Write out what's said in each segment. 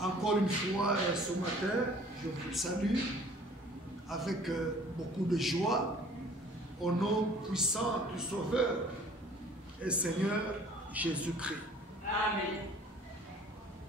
Encore une fois, ce matin, je vous salue avec beaucoup de joie au nom puissant du Sauveur et Seigneur Jésus-Christ. Amen.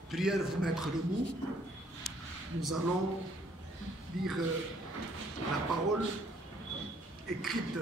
Prière vous mettre debout. Nous allons lire la parole écrite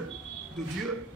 de Dieu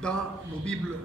dans nos Bibles.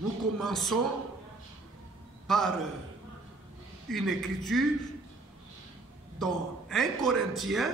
Nous commençons par une écriture dans 1 Corinthiens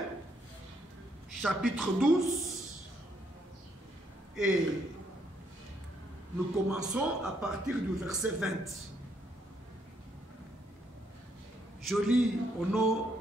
chapitre 12 et nous commençons à partir du verset 20. Je lis au nom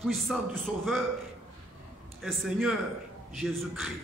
puissant du Sauveur et Seigneur Jésus-Christ.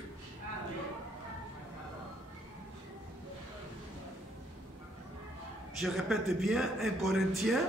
Je répète bien, 1 Corinthiens,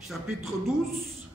chapitre 12,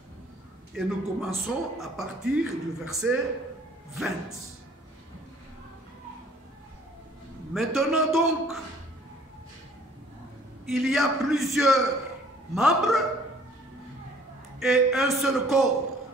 et nous commençons à partir du verset 20. Maintenant donc, il y a plusieurs membres et un seul corps.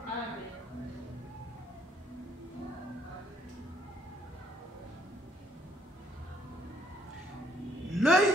L'œil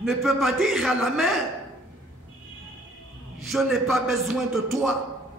ne peut pas dire à la main, je n'ai pas besoin de toi.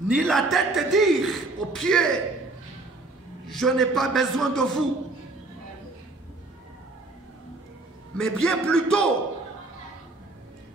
Ni la tête dire aux pieds, je n'ai pas besoin de vous. Mais bien plutôt,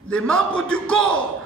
les membres du corps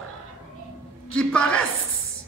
qui paraissent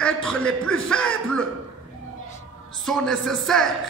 être les plus faibles sont nécessaires.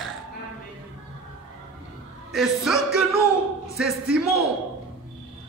Et ceux que nous estimons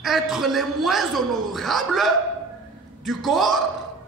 être les moins honorables du corps,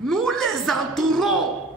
nous les entourons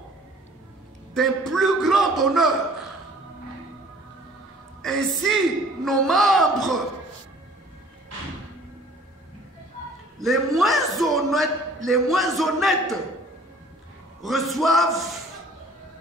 d'un plus grand honneur. Ainsi, nos membres les moins honnêtes reçoivent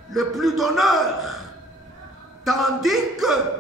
le plus d'honneur, tandis que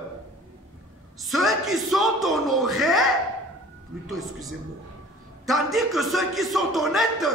ceux qui sont honorés, tandis que ceux qui sont honnêtes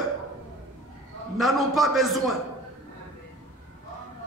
n'en ont pas besoin.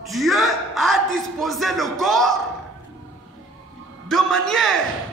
Dieu a disposé le corps de manière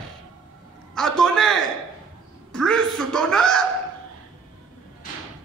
à donner plus d'honneur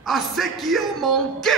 à ce qui est manqué,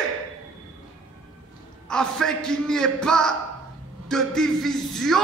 afin qu'il n'y ait pas de division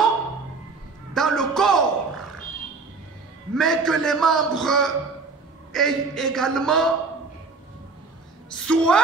dans le corps, mais que les membres aient également soin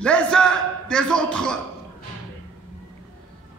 les uns des autres.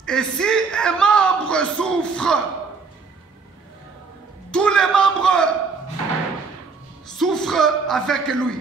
Et si un membre souffre, tous les membres souffrent avec lui.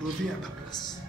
Reviens à ta place.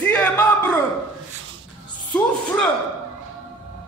Si un membre souffre,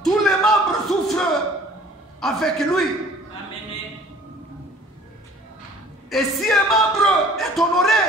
tous les membres souffrent avec lui. Amen. Et si un membre est honoré,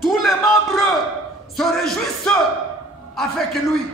tous les membres se réjouissent avec lui.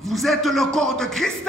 Vous êtes le corps de Christ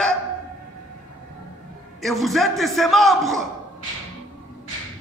et vous êtes ses membres,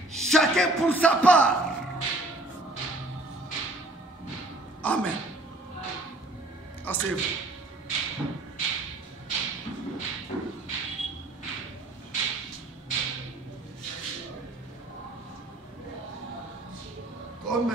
chacun pour sa part. Amen. Asseyez-vous. Comme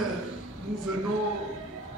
nous venons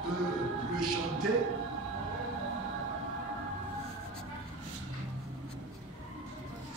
de le chanter,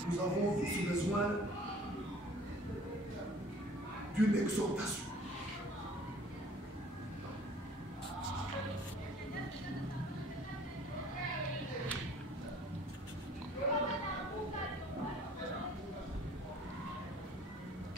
nous avons aussi besoin d'une exhortation.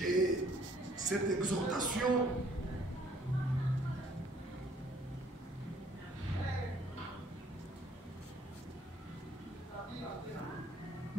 Et cette exhortation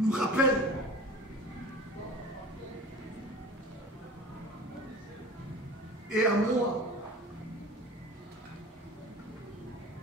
nous rappelle et à moi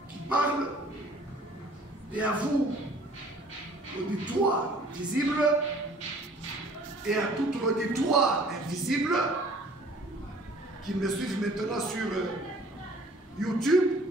qui parle et à vous, auditoire visible et à tout auditoire invisible qui me suivent maintenant sur YouTube.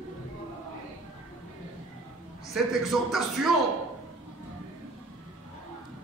Cette exhortation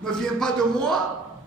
ne vient pas de moi,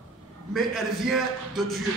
mais elle vient de Dieu.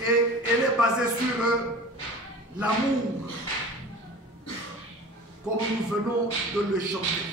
Et elle est basée sur l'amour, comme nous venons de le chanter.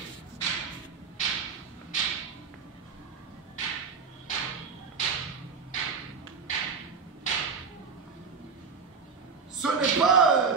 Ce n'est pas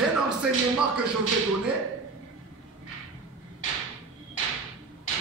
un enseignement que je vais donner,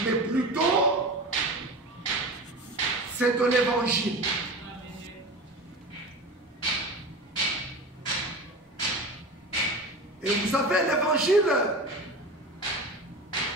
mais plutôt c'est de l'évangile. Et vous savez,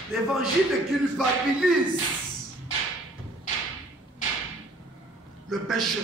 l'évangile culpabilise le pécheur.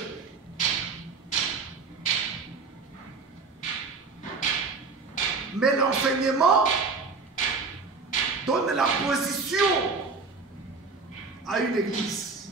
Mais l'enseignement donne la position à une église.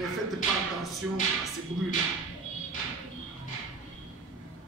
Ne faites pas attention à ces bruits-là.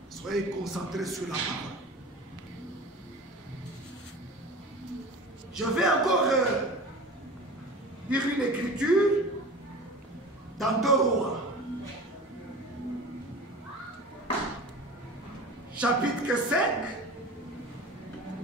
Soyez concentrés sur la parole. Je vais encore lire une écriture dans 2 Rois. Chapitre 5,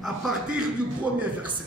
à partir du 1er verset.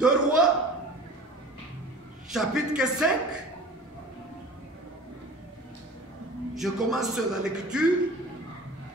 Deux Rois, chapitre 5. Je commence la lecture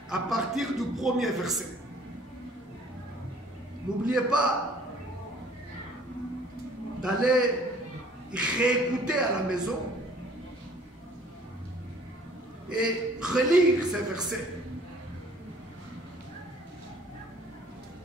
à partir du 1er verset. N'oubliez pas d'aller réécouter à la maison et relire ces versets.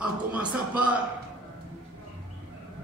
En commençant par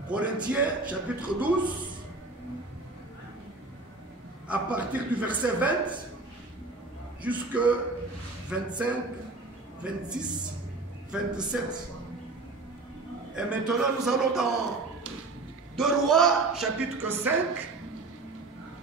Corinthiens chapitre 12, à partir du verset 20 jusqu'à 25, 26, 27. Et maintenant nous allons dans 2 Rois chapitre 5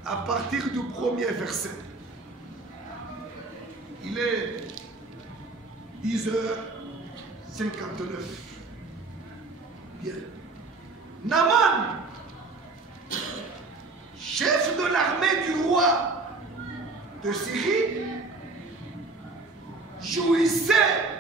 à partir du 1er verset. Il est 10h59. Bien. Naaman, chef de l'armée du roi de Syrie, jouissait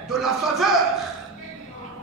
de la faveur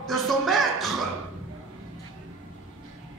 de son maître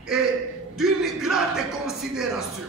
et d'une grande considération.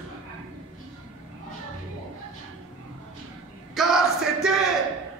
Car c'était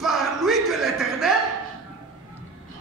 par lui que l'Éternel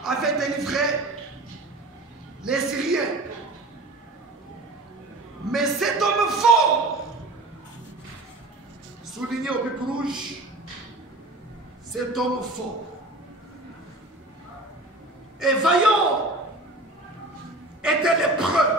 avait délivré les Syriens. Mais cet homme fort, souligné au pic rouge, cet homme fort et vaillant était lépreux.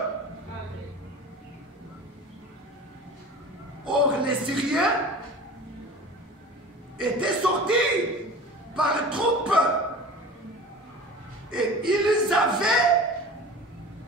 Or les Syriens étaient sortis par troupes et ils avaient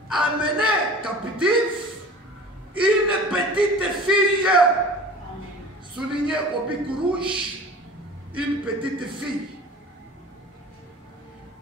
amené captif une petite fille, soulignée au pic rouge, une petite fille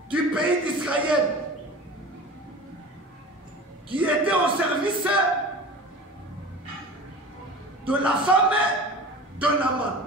du pays d'Israël qui était au service de la femme de Naaman.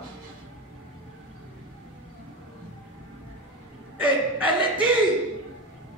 Et elle dit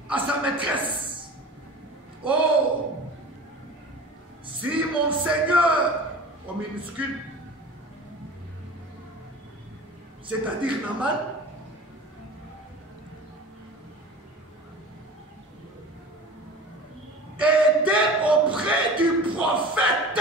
à sa maîtresse: oh, si mon Seigneur, au minuscule, c'est-à-dire Naaman, était auprès du prophète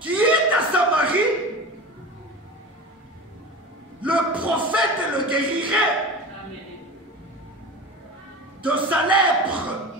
qui est à Samarie. Le prophète le guérirait de sa lèpre.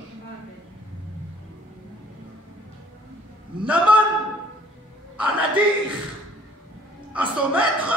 Naaman alla dire à son maître,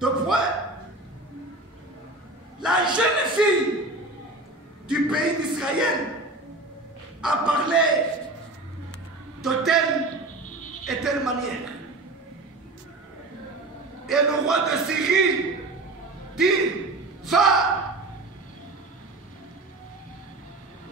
de point, la jeune fille du pays d'Israël a parlé de telle et telle manière. Et le roi de Syrie dit, va,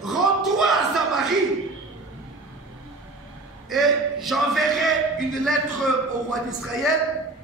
rends-toi à Samarie et j'enverrai une lettre au roi d'Israël.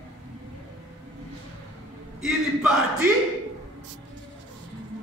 Il partit,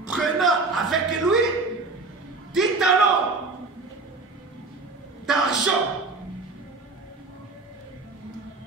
prenant avec lui 10 talents d'argent,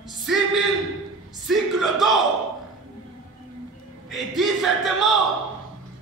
6000 cycles d'or et 10 vêtements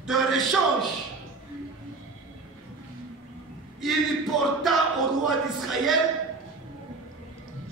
de rechange. Il porta au roi d'Israël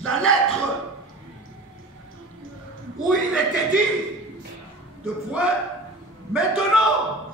la lettre où il était dit, de point, maintenant,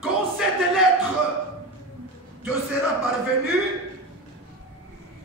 quand cette lettre te sera parvenue,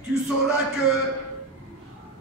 tu sauras que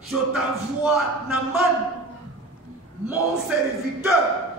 je t'envoie Naaman, mon serviteur,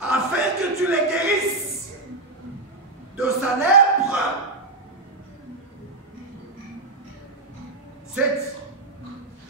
afin que tu le guérisses de sa lèpre.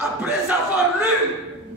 Après avoir lu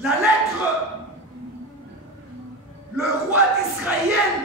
la lettre, le roi d'Israël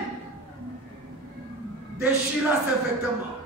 déchira ses vêtements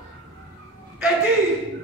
et dit,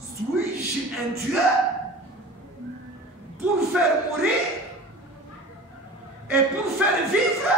suis-je un Dieu pour faire mourir et pour faire vivre,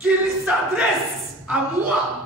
qu'il s'adresse à moi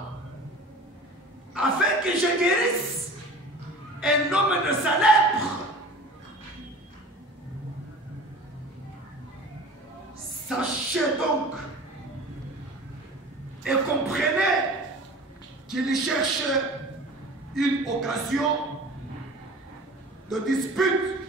afin que je guérisse un homme de sa lèpre? Sachez donc et comprenez qu'il cherche une occasion de dispute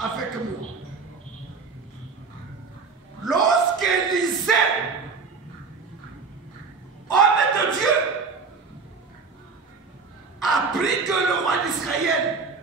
avec moi. Lorsqu'Élisée, homme de Dieu, apprit que le roi d'Israël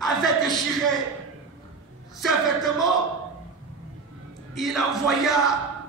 avait déchiré ses vêtements, il envoya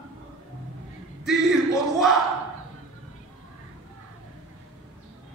dire au roi,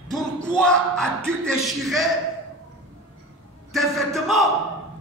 pourquoi as-tu déchiré tes vêtements?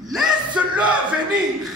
Laisse-le venir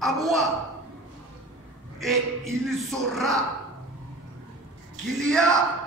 à moi et il saura qu'il y a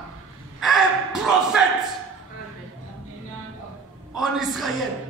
un prophète en Israël.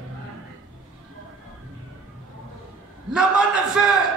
Naaman fait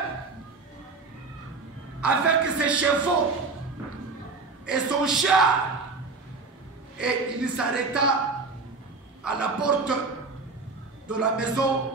avec ses chevaux et son char et il s'arrêta à la porte de la maison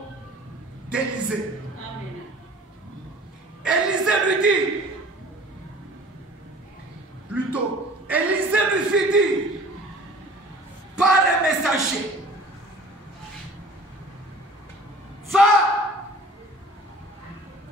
d'Élisée. Élisée lui dit, Élisée lui fit dire par un messager, va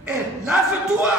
et lave-toi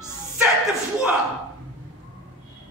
7 fois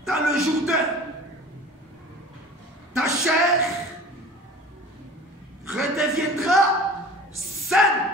dans le Jourdain. Ta chair redeviendra saine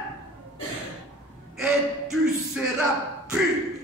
et tu seras pur.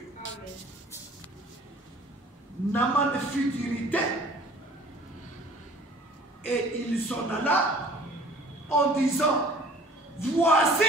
Naaman fut irrité et il s'en alla en disant, voici,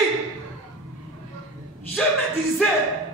je me disais,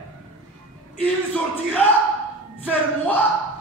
il sortira vers moi,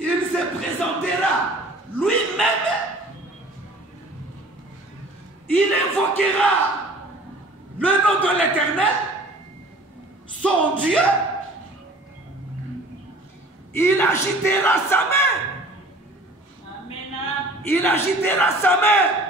il se présentera lui-même, il invoquera le nom de l'Éternel, son Dieu, il agitera sa main. Amen. Il agitera sa main.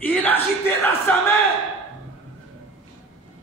Il agitera sa main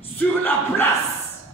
sur la place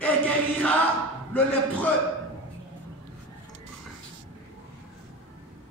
et guérira le lépreux.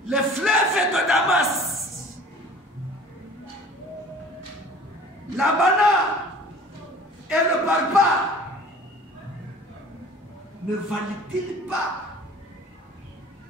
Les fleuves de Damas, l'Abana et le Barba ne valent-ils pas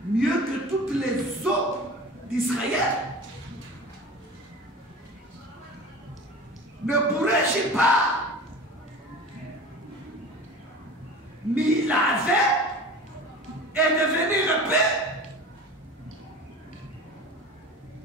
mieux que toutes les eaux d'Israël? Ne pourrais-je pas m'y laver et devenir paix?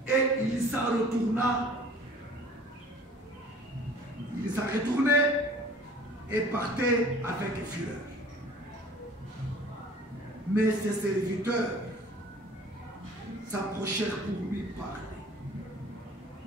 Et il s'en retourna. Il s'en retournait et partait avec fureur. Mais ses serviteurs s'approchèrent pour lui parler.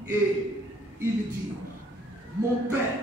Et il dit: mon père,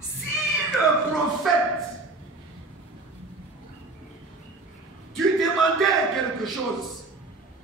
si le prophète, tu demandais quelque chose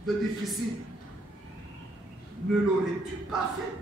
de difficile, ne l'aurais-tu pas fait?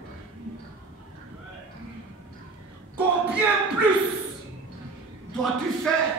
Combien plus dois-tu faire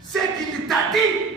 ce qu'il t'a dit?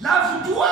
Lave-toi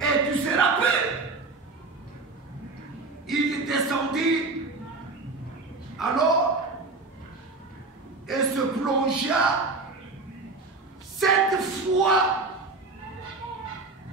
et tu seras pur. Il descendit alors et se plongea 7 fois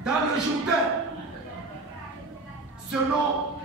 dans le Jourdain, selon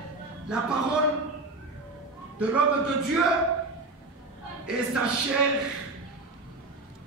la parole de l'homme de Dieu, et sa chair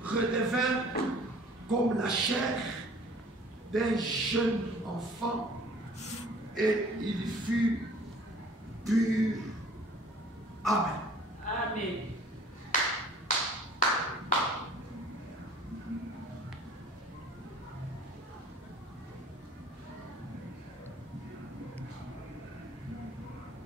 redevint comme la chair d'un jeune enfant, et il fut pur. Amen. Amen.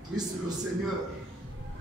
Puisse le Seigneur,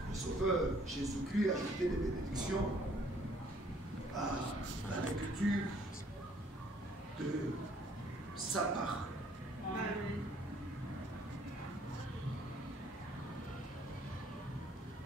le Sauveur Jésus-Christ, ajouter des bénédictions à la lecture de sa parole. Amen.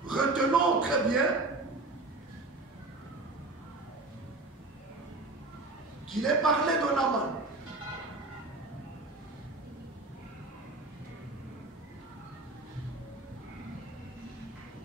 Retenons très bien qu'il est parlé de Naaman.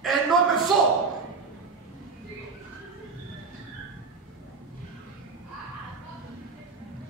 Un homme fort.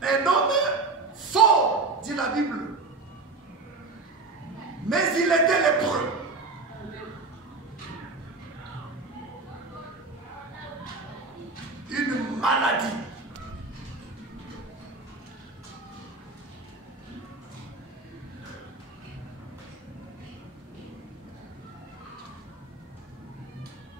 Un homme fort, dit la Bible. Mais il était lépreux. Une maladie.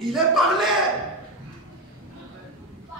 Il est parlé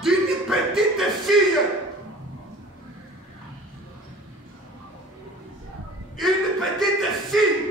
d'une petite fille. Une petite fille.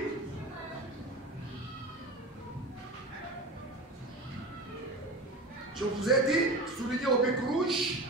Je vous ai dit, souligné au bec rouge,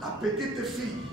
la petite fille.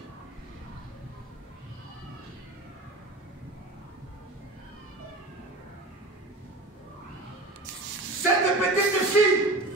Cette petite fille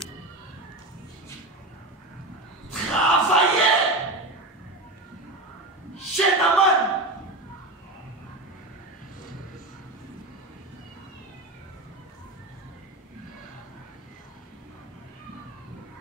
travaillait chez Naaman.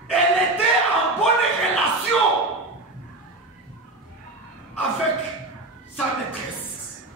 Elle était en bonne relation avec sa maîtresse.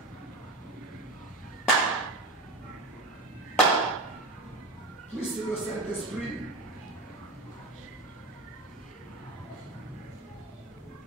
Puisse le Saint-Esprit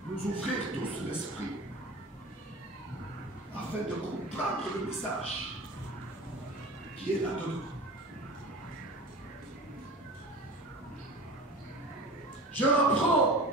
nous ouvrir tous l'esprit afin de comprendre le message qui est là-dedans. Je reprends.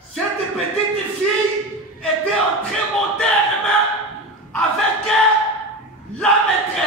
Cette petite fille était en très bon terme avec la maîtresse.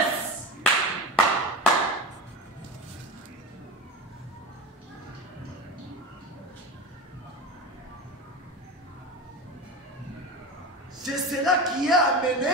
C'est cela qui a amené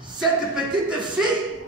cette petite fille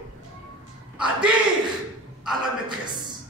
à dire à la maîtresse,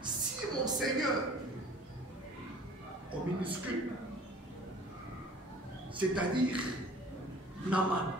si mon Seigneur, au minuscule, c'est-à-dire Naaman,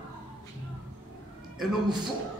un homme fort,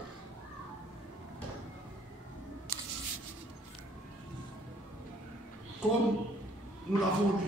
comme nous l'avons lu,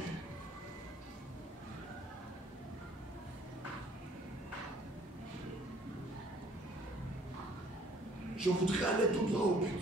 je voudrais aller tout droit au but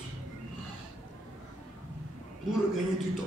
pour gagner du temps.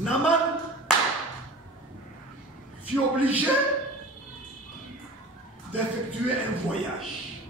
Naaman fut obligé d'effectuer un voyage.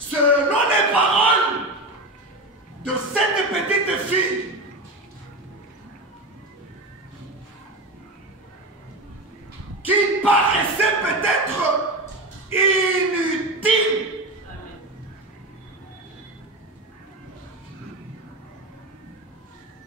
Selon les paroles de cette petite fille, qui paraissait peut-être inutile.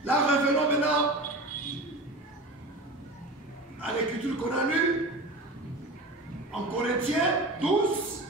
Là, revenons maintenant à l'écriture qu'on a lue en Corinthiens 12,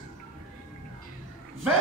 20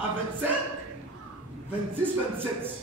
à 25, 26, 27.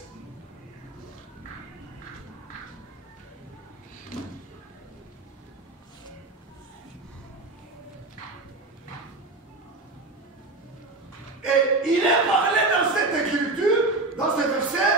Et il est parlé dans cette écriture, dans ce verset,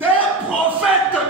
des prophètes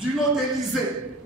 du nom d'Élisée.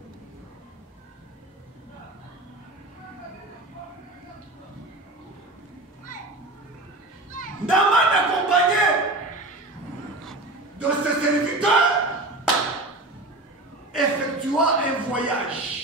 Naaman, accompagné de ce serviteur, effectua un voyage.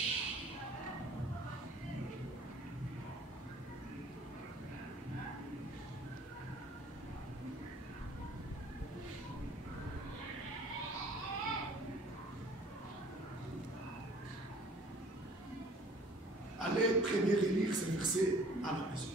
Allez très bien relire ce verset à la maison.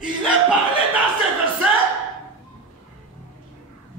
Il est parlé dans ce verset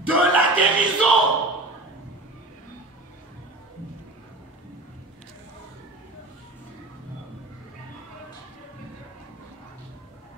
de la guérison.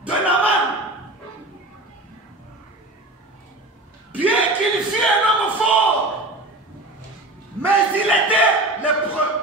De Naaman. Bien qu'il fût un homme fort, mais il était lépreux.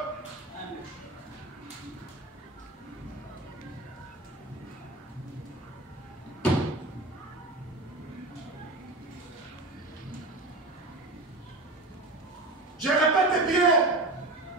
Je répète bien,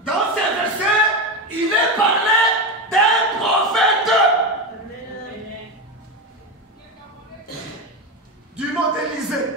dans ces versets, il est parlé d'un prophète du nom d'Élisée.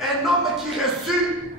Un homme qui reçut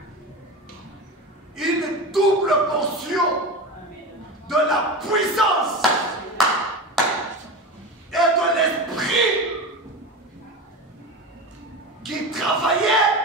une double portion de la puissance et de l'esprit qui travaillait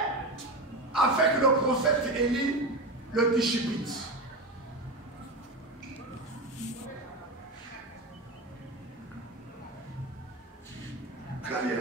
avec le prophète Élie, le Tishbite. Très bien.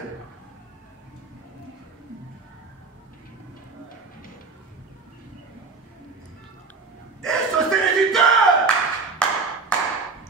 Et ce serviteur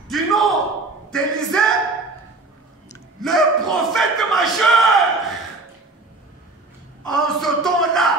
du nom d'Élisée, le prophète majeur, en ce temps-là,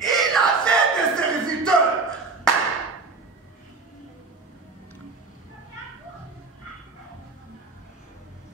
il avait des serviteurs.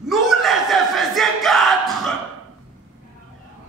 Nous, les Éphésiens 4,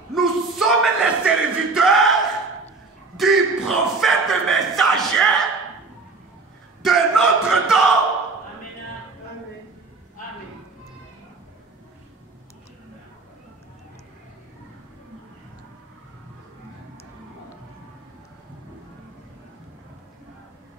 nous sommes les serviteurs du prophète messager de notre temps. Amen. Amen.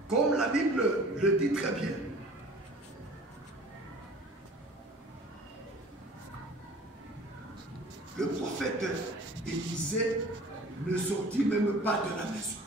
Comme la Bible le dit très bien, le prophète Élisée ne sortit même pas de la maison.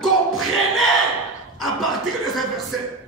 Comprenez à partir de ce verset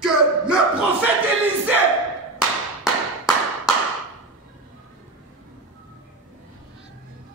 que le prophète Élisée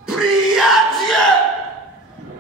pria Dieu,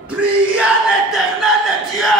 pria l'Éternel Dieu.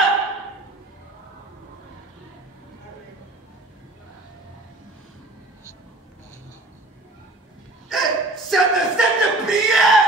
Et c'est de cette prière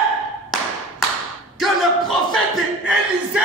que le prophète Élisée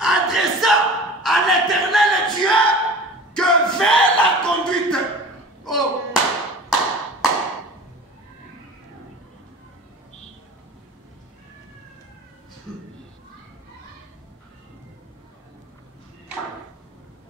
adressa à l'Éternel Dieu que vers la conduite. Oh.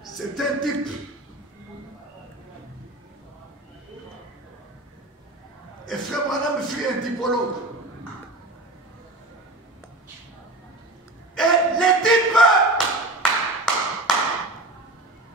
C'est un type. Et frère Branham fut un typologue. Et les types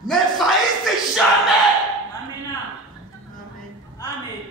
ne faillissent jamais. Amen. Amen. Amen.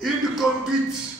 Une conduite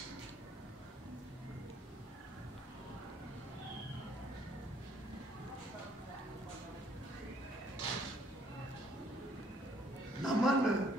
Naaman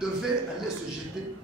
devait aller se jeter.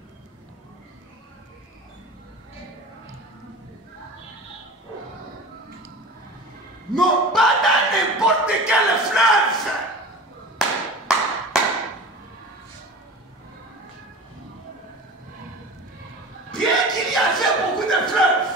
Non pas dans n'importe quel fleuve. Bien qu'il y avait beaucoup de fleuves.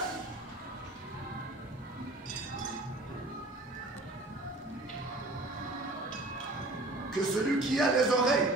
Que celui qui a les oreilles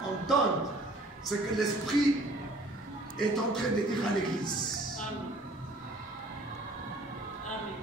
entende ce que l'Esprit est en train de dire à l'Église. Amen. Amen.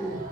Oh.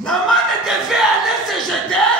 Naaman devait aller se jeter,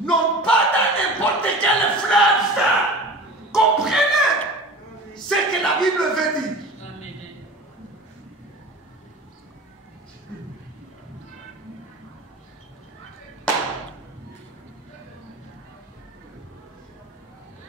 non pas dans n'importe quel fleuve. Comprenez ce que la Bible veut dire. Amen.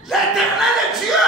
L'Éternel Dieu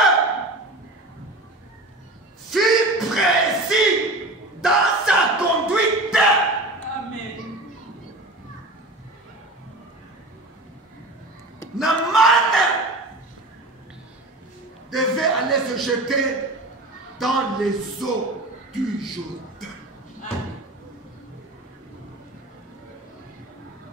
fut précis dans sa conduite. Amen. Naaman devait aller se jeter dans les eaux du Jourdain. Amen.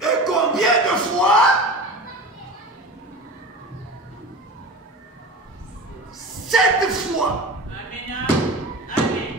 Et combien de fois 7 fois. Amen. Amen.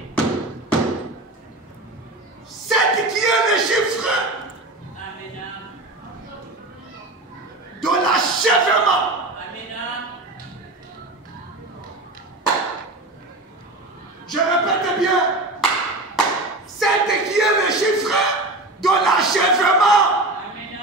7 qui est le chiffre Amen. de l'achèvement. Amen. Je répète bien. 7 qui est le chiffre de l'achèvement. Amen.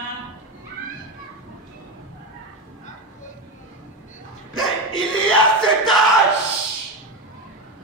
Et il y a cet âge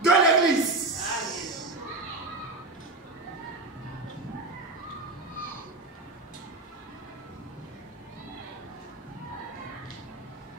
de l'Église.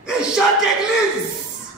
Et chaque église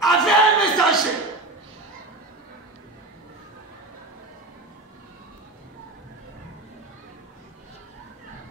avait un messager.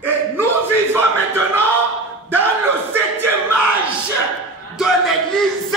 Et nous vivons maintenant dans le 7e âge de l'Église.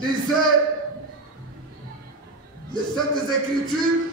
Lisez les Saintes Écritures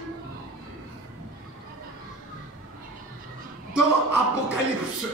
dans Apocalypse.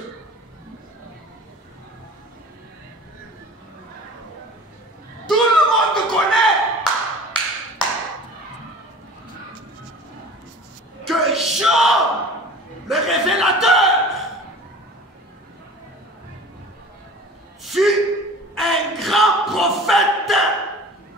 Jean, le révélateur, fut un grand prophète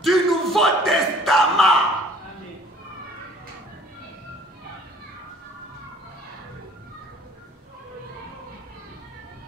du Nouveau Testament. Amen.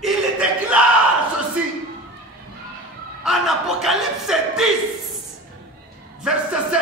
Il déclare ceci en Apocalypse 10, verset 7,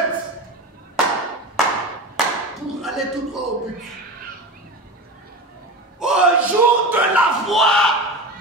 pour aller tout droit au but. Au jour de la voix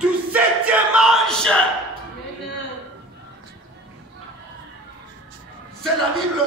du 7e ange, c'est la Bible.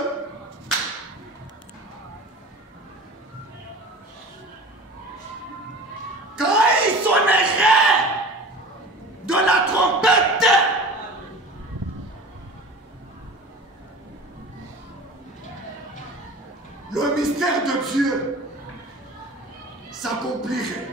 Quand il sonnerait de la trompette, le mystère de Dieu s'accomplirait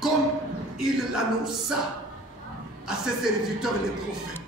comme il l'annonça à ses serviteurs les prophètes.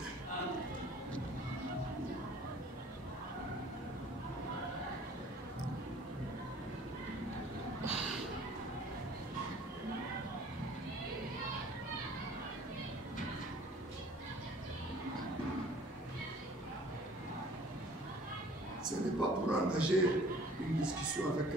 Ce n'est pas pour engager une discussion avec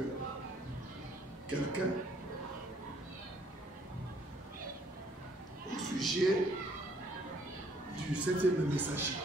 quelqu'un au sujet du 7e messager.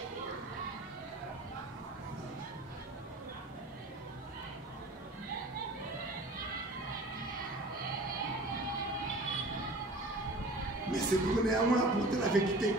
Mais c'est pour néanmoins apporter la vérité.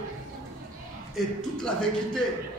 Et toute la vérité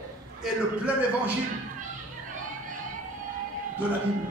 est le plein évangile de la Bible.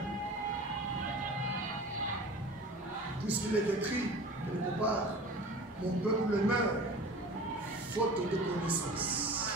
Puisqu'il est écrit, quelque part, mon peuple meurt, faute de connaissance.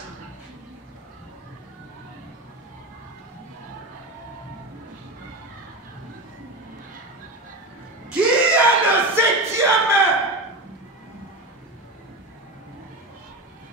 Qui est le 7e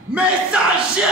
messager?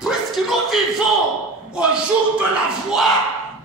Puisque nous vivons au jour de la voix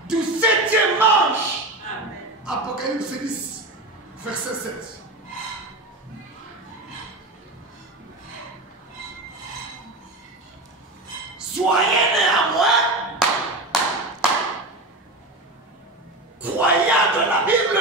du 7e ange. Amen. Apocalypse 10, verset 7. Soyez néanmoins croyants de la Bible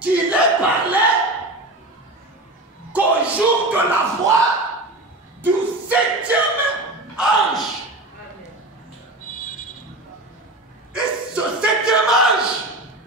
qu'il est parlé qu'au jour de la voix du 7e ange. Et ce 7e ange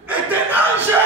est un ange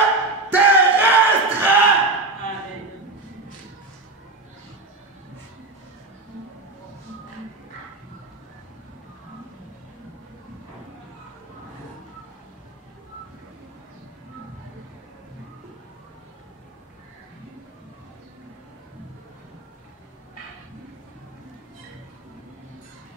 terrestre. Amen.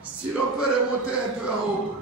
Si l'on peut remonter un peu en haut.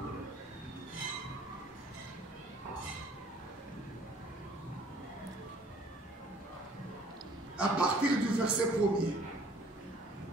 À partir du verset 1er,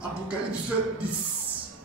Apocalypse 10.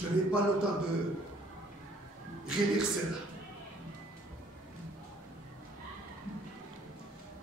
Je n'ai pas le temps de relire cela.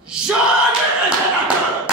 Jean le révélateur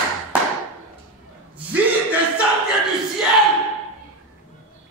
vit descendre du ciel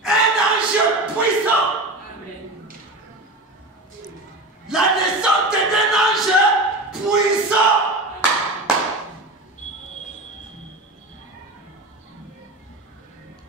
un ange puissant. Amen. La descente d'un ange puissant.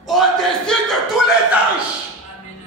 Au-dessus de tous les anges. Amen.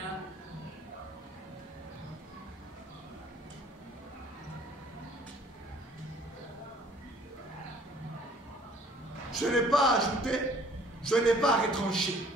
Je n'ai pas ajouté, je n'ai pas retranché.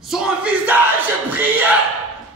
Son visage brillait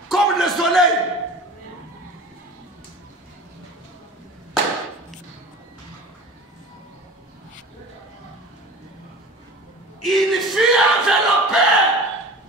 comme le soleil. Il fut enveloppé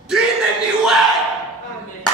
d'une nuée. Amen.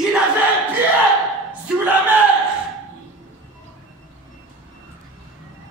Il avait un pied sur la mer.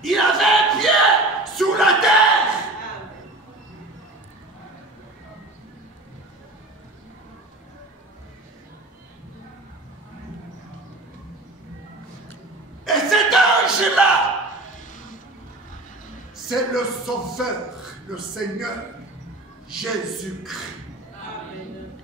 Il avait un pied sur la terre. Et cet ange-là, c'est le Sauveur, le Seigneur Jésus-Christ. Amen.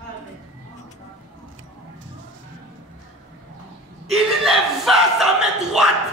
Amen. Il leva sa main droite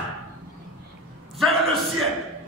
vers le ciel.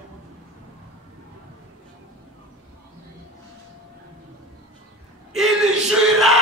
Il jura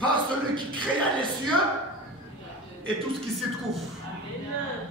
par celui qui créa les cieux et tout ce qui s'y trouve. Amen.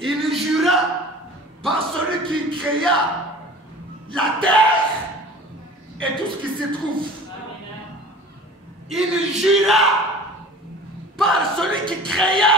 Il jura par celui qui créa la terre et tout ce qui s'y trouve. Amen. Il jura par celui qui créa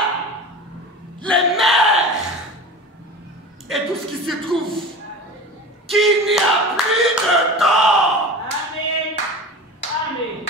les mers et tout ce qui s'y trouve qu'il n'y a plus de temps. Amen. Amen.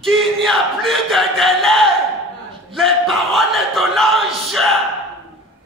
Qu'il n'y a plus de délai. Les paroles de l'ange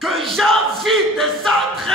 que Jean vit descendre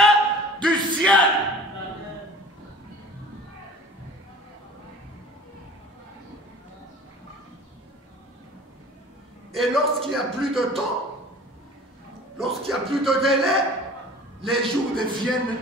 du ciel. Et lorsqu'il n'y a plus de temps, lorsqu'il n'y a plus de délai, les jours deviennent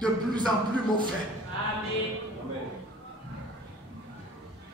de plus en plus mauvais. Amen.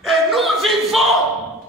Et nous vivons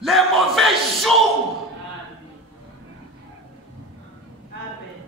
les mauvais jours. Amen.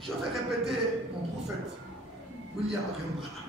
Je vais répéter mon prophète William Branham.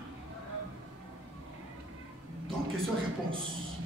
Donc, question-réponse.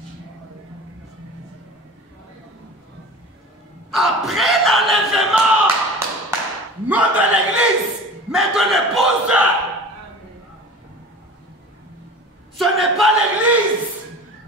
Après l'enlèvement, non de l'église, mais de l'épouse, ce n'est pas l'église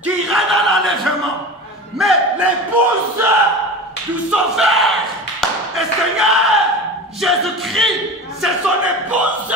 qui ira dans l'enlèvement, mais l'épouse du Sauveur et Seigneur Jésus-Christ, c'est son épouse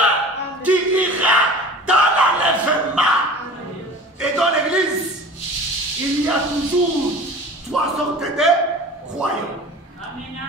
qui ira dans l'enlèvement. Et dans l'église, il y a toujours trois sortes de croyants. Amen.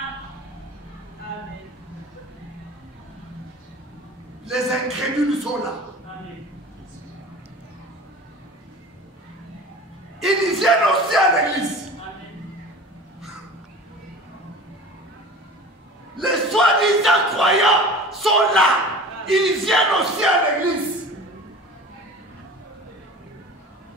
Amen. Les incrédules sont là. Amen. Ils viennent aussi à l'église. Amen. Les soi-disant croyants sont là. Ils viennent aussi à l'église.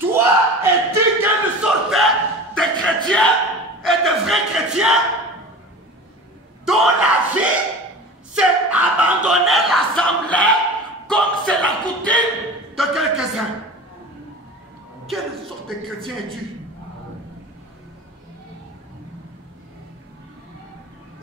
Toi, es-tu quelle sorte de chrétiens et de vrais chrétiens dont la vie c'est abandonner l'assemblée comme c'est la coutume de quelques-uns? Quelle sorte de chrétien es-tu?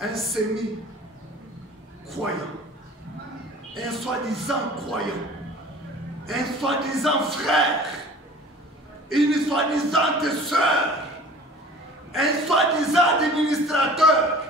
Un semi-croyant, un soi-disant croyant, un soi-disant frère, une soi-disant sœur, un soi-disant administrateur,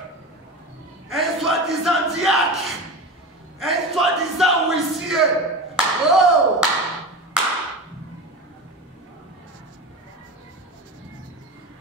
un soi-disant diacre, un soi-disant huissier. Oh!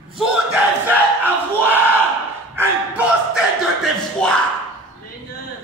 Vous devez avoir un poste de devoir. Amen.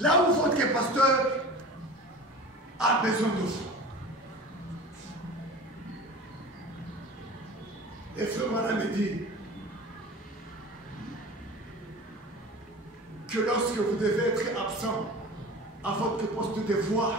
Là où votre pasteur a besoin de vous. Et Frère Branham me dit que lorsque vous devez être absent à votre poste de devoir,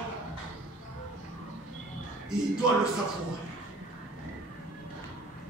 il doit le savoir.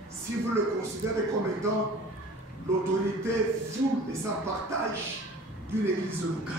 Si vous le considérez comme étant l'autorité full et sans partage d'une église locale.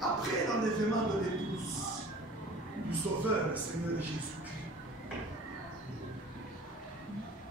Après l'enlèvement de l'épouse du Sauveur, le Seigneur Jésus-Christ,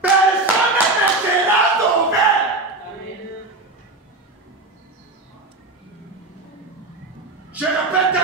personne ne sera sauvé. Amen. Je répète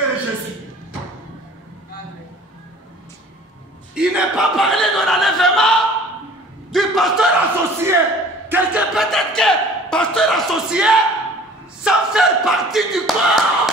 Seigneur Jésus. Il n'est pas parlé de l'enlèvement du pasteur associé. Quelqu'un peut-être que pasteur associé, sans faire partie du corps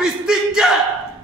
mystique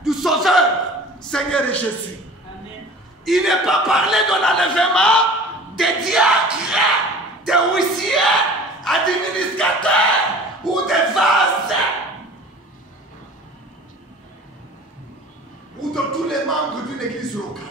du Sauveur, Seigneur Jésus. Amen. Il n'est pas parlé de l'enlèvement des diacres, des huissiers, administrateurs ou des vases ou de tous les membres d'une église locale.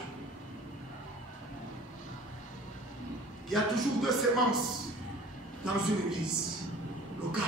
Il y a toujours deux semences dans une église locale.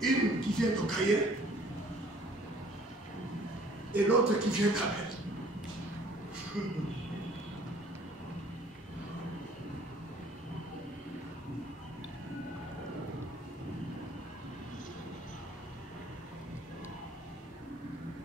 Une qui vient de Caïen et l'autre qui vient d'Abel.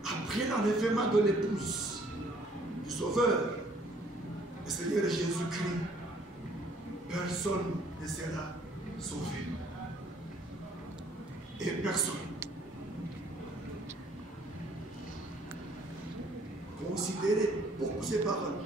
Après l'enlèvement de l'épouse du Sauveur, le Seigneur Jésus-Christ, personne ne sera sauvé. Et personne. Considérez beaucoup ces paroles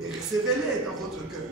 et recevez-les dans votre cœur.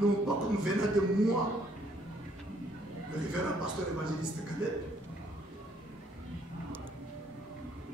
Non pas comme venant de moi, le révérend pasteur évangéliste Caleb,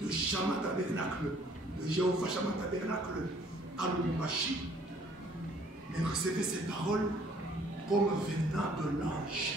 de Shama Tabernacle, de Jéhovah Shama Tabernacle à Lubumbashi, mais recevez ces paroles comme venant de l'ange,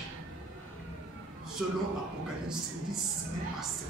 selon Apocalypse 10, 1 à 7.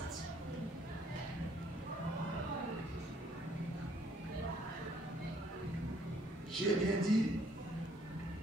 J'ai bien dit,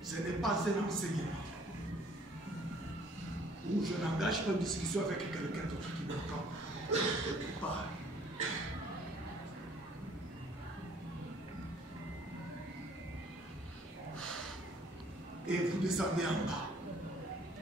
ce n'est pas un enseignement où je n'engage pas une discussion avec quelqu'un d'autre qui m'entend quelque part. Et vous descendez en bas.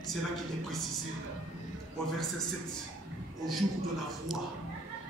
C'est là qu'il est précisé au verset 7, au jour de la voix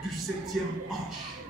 du 7e ange.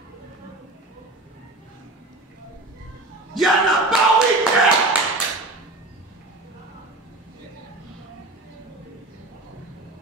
Il n'y en a pas 8 heures.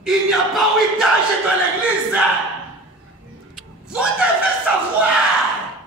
Il n'y a pas 8 âges de l'église. Vous devez savoir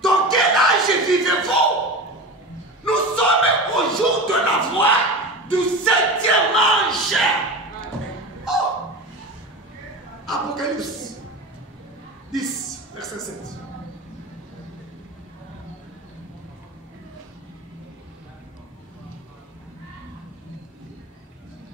dans quel âge vivez-vous. Nous sommes au jour de la voix du 7e ange. Oh. Apocalypse 10, verset 7.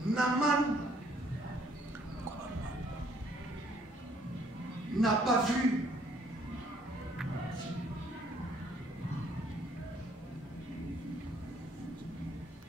Naaman n'a pas vu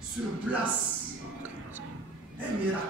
sur place un miracle.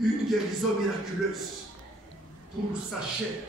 Une guérison miraculeuse pour sa chair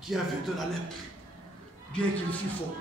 qui avait de la lèpre, bien qu'il fût fort.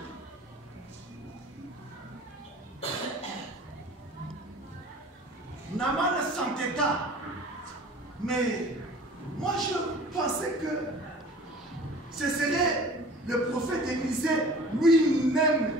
Naaman s'entêta, mais moi je pensais que ce serait le prophète Élisée lui-même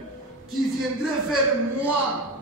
qui viendrait vers moi,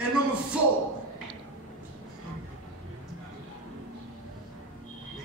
un homme fort.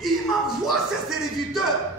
Il m'envoie ses serviteurs.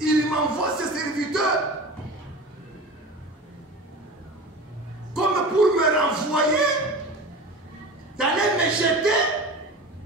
Il m'envoie ses serviteurs comme pour me renvoyer d'aller me jeter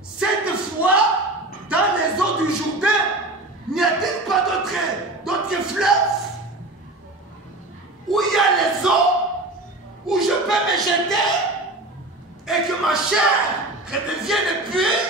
cette fois dans les eaux du Jourdain. N'y a-t-il pas d'autres fleuves où il y a les eaux où je peux me jeter et que ma chair redevienne pure,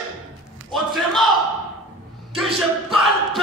autrement que je palpe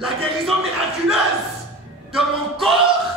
la guérison miraculeuse de mon corps?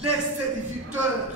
Les serviteurs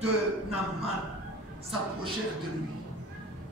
de Naaman s'approchèrent de lui.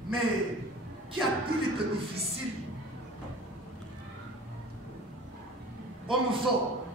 Mais qu'y a-t-il de difficile? Homme fort,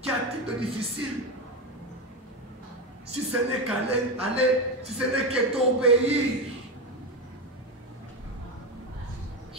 qu'y a-t-il de difficile si ce n'est qu'aller, si ce n'est que d'obéir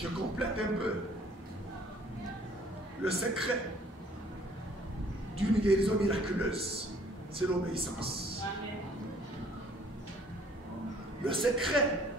Je complète un peu. Le secret d'une guérison miraculeuse, c'est l'obéissance. Le secret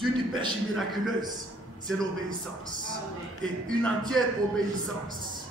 d'une pêche miraculeuse, c'est l'obéissance. Et une entière obéissance.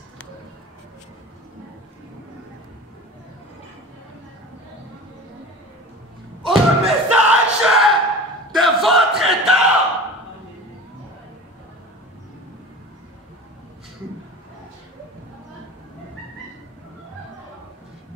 Au message de votre temps.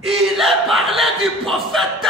Il est parlé du prophète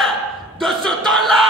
de ce temps-là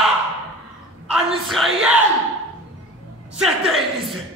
en Israël. C'était Élisée.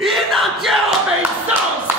Une entière obéissance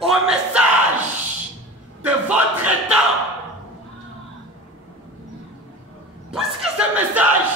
au message de votre temps. Puisque ce message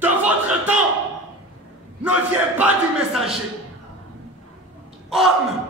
de votre temps ne vient pas du messager, homme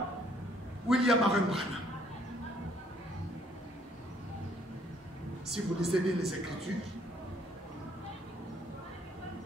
William Aaron Branham. Si vous lisez bien les Écritures,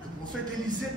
le prophète Élisée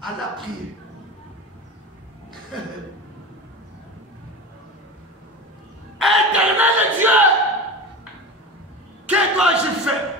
a la prière. Éternel Dieu, que dois-je faire?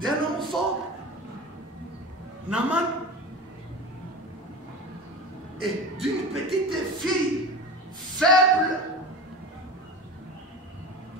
D'un homme fort, Naaman, et d'une petite fille faible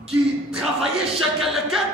qui travaillait chez quelqu'un.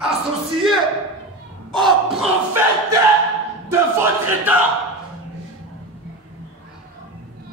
Associé au prophète de votre temps.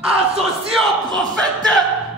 Associé au prophète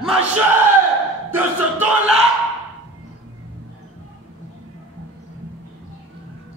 majeur de ce temps-là.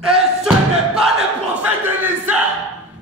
Et ce n'est pas le prophète Élisée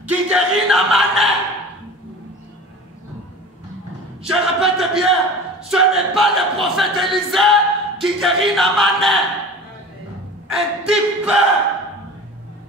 qui guérit Naaman. Je répète bien, ce n'est pas le prophète Élisée qui guérit Naaman. Un type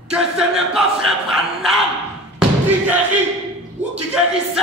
que ce n'est pas frère Branham qui guérit ou qui guérissait.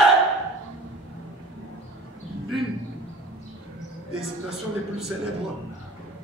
L'une des citations les plus célèbres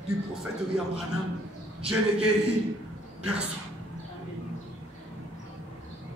du prophète William Branham, je ne guéris personne.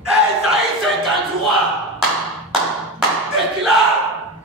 Ésaïe 53 déclare: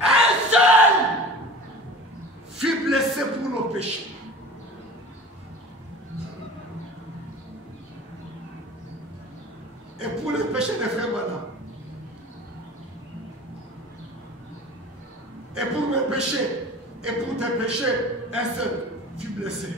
un seul fut blessé pour nos péchés. Et pour les péchés des frères Branham. Et pour mes péchés, et pour tes péchés, un seul fut blessé.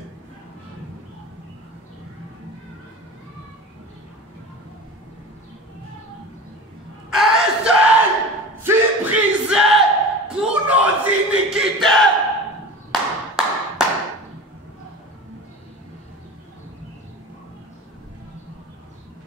Un seul fut brisé pour nos iniquités.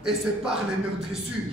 Et c'est par les meurtrissures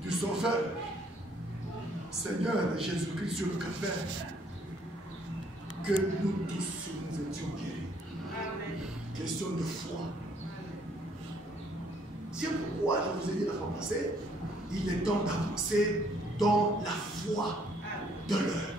du Sauveur, Seigneur Jésus-Christ sur le calvaire, que nous tous nous étions guéris. Question de foi. C'est pourquoi je vous ai dit la fois passée, il est temps d'avancer dans la foi de l'heure.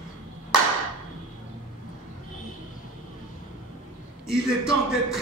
Il est temps d'être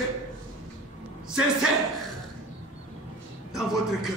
sincère dans votre cœur.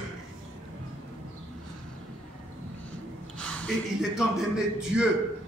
Et il est temps d'aimer Dieu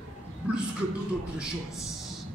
plus que toute autre chose.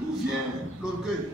D'où vient l'orgueil?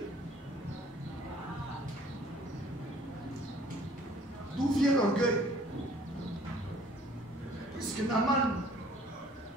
D'où vient l'orgueil? Puisque Naaman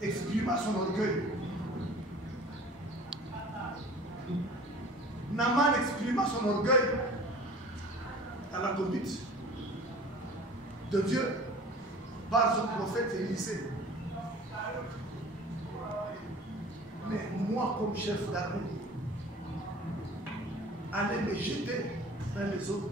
exprima son orgueil. Naaman exprima son orgueil à la conduite de Dieu par son prophète Élisée. Mais moi, comme chef d'armée, allez me jeter dans les eaux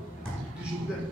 du Jourdain.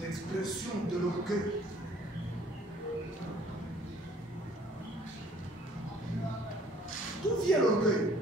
l'expression de l'orgueil. D'où vient l'orgueil?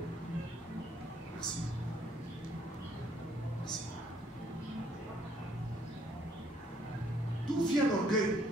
Merci. Merci. D'où vient l'orgueil?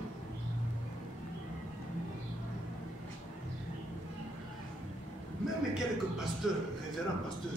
Même quelques pasteurs, révérends pasteurs,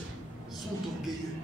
sont orgueilleux.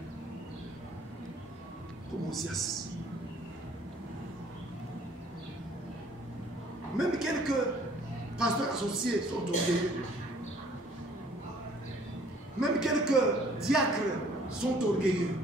Comme Osias. Même quelques pasteurs associés sont orgueilleux. Même quelques diacres sont orgueilleux.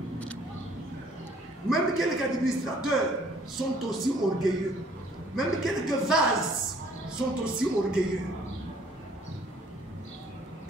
Même quelques administrateurs sont aussi orgueilleux. Même quelques vases sont aussi orgueilleux.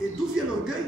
Et d'où vient l'orgueil?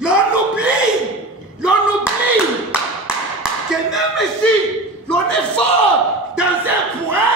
L'on oublie que même si l'on est fort dans un point,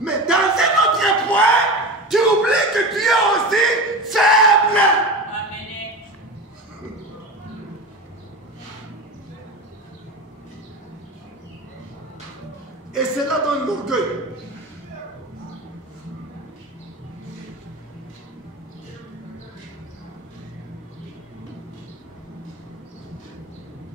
mais dans un autre point, tu oublies que tu es aussi faible. Amen. Et cela donne l'orgueil.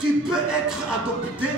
Tu peux être adopté.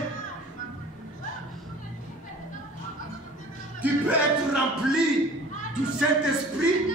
Tu peux être rempli du Saint-Esprit.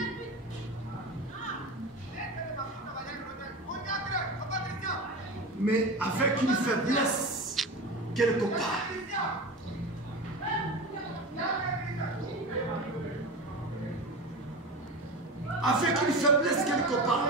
Mais avec une faiblesse quelque part. Avec une faiblesse quelque part.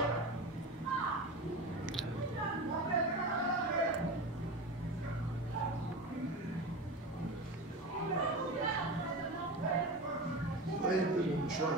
Voyez un peu mon mouchoir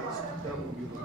dans mon bureau.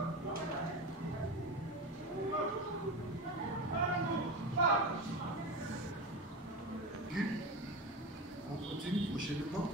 On continue prochainement.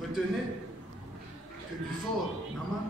Retenez que du fort Naaman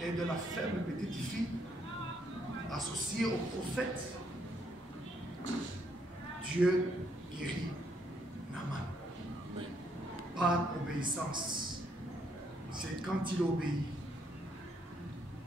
est de la faible petite fille associée au prophète. Dieu guérit Naaman par obéissance. C'est quand il obéit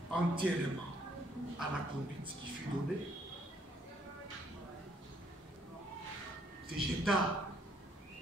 entièrement à la conduite qui fut donnée. Se jeta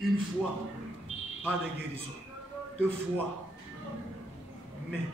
une fois, pas de guérison, 2 fois, mais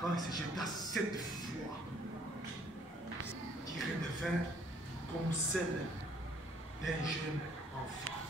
quand il se jeta 7 fois, qui redevint comme celle d'un jeune enfant.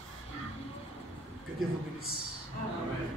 Que Dieu vous bénisse. Amen.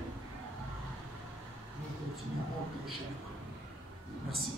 Nous continuerons prochainement. Merci.